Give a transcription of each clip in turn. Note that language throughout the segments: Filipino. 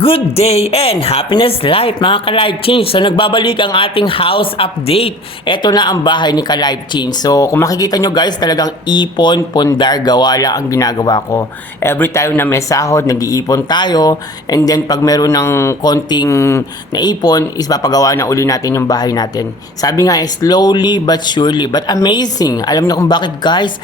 Good day and happiness life mga ka-Life Change. So nagbabalik ang ating house update. Ito na ang bahay ni ka-Life Change. So kung makikita nyo guys, talagang ipon, pundar, gawa lang ang ginagawa ko. Every time na may sahod, nag-iipon tayo. And then pag meron ng konting naipon, is papagawa na uli natin yung bahay natin. Sabi nga, slowly but surely, but amazing. Alam niyo kung bakit guys?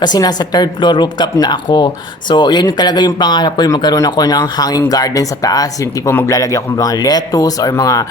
Kasi nasa third floor rooftop na ako. So yan talaga yung pangarap ko, yung magkaroon ako ng hanging garden sa taas. Yung tipo maglalagay ako ng mga lettuce or mga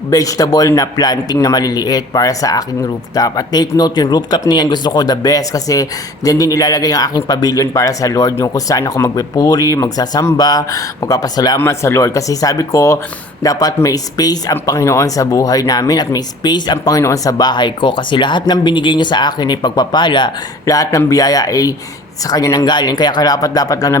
vegetable na planting na maliliit para sa aking rooftop. At take note, yung rooftop na yan gusto ko the best kasi dyan din ilalagay yung aking pavilion para sa Lord, yung kung saan ako magpupuri, magsasamba, magpapasalamat sa Lord. Kasi sabi ko, dapat may space ang Panginoon sa buhay namin at may space ang Panginoon sa bahay ko kasi lahat ng binigay niya sa akin ay pagpapala, lahat ng biyaya ay sa kanya nang galing, kaya dapat lang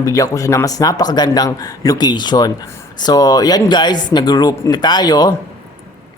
nabigyan ko siya ng mas napakagandang location. So yan guys, nag-roof na tayo,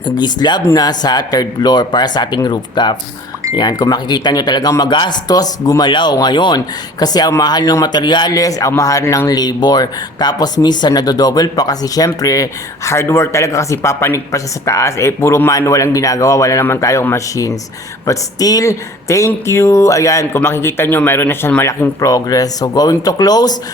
nag-slab na sa third floor para sa ating rooftop. Yan, kung makikita nyo talagang magastos, gumalaw ngayon. Kasi ang mahal ng materyales, ang mahal ng labor. Tapos minsan nadodouble pa kasi syempre, hard work talaga kasi papanik pa siya sa taas. Puro manual ang ginagawa, wala naman tayong machines. But still, thank you. Ayan, kung makikita nyo, mayroon na siyang malaking progress. So going to close,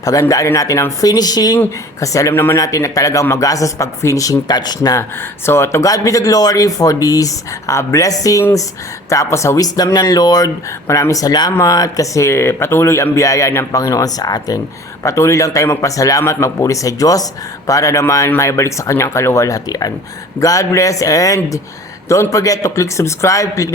pagandaan na natin ang finishing. Kasi alam naman natin na talagang magastos pag finishing touch na. So to God be the glory for these blessings. Tapos sa wisdom ng Lord, maraming salamat kasi patuloy ang biyaya ng Panginoon sa atin. Patuloy lang tayo magpasalamat, magpuri sa Diyos para naman maibalik sa kanyang kaluwalhatian. God bless and don't forget to click subscribe, click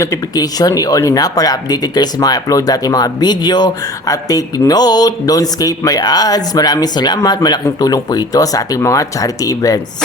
notification, i-all na para updated kayo sa mga upload natin mga video. At take note, don't skip my ads. Maraming salamat, malaking tulong po ito sa ating mga charity events.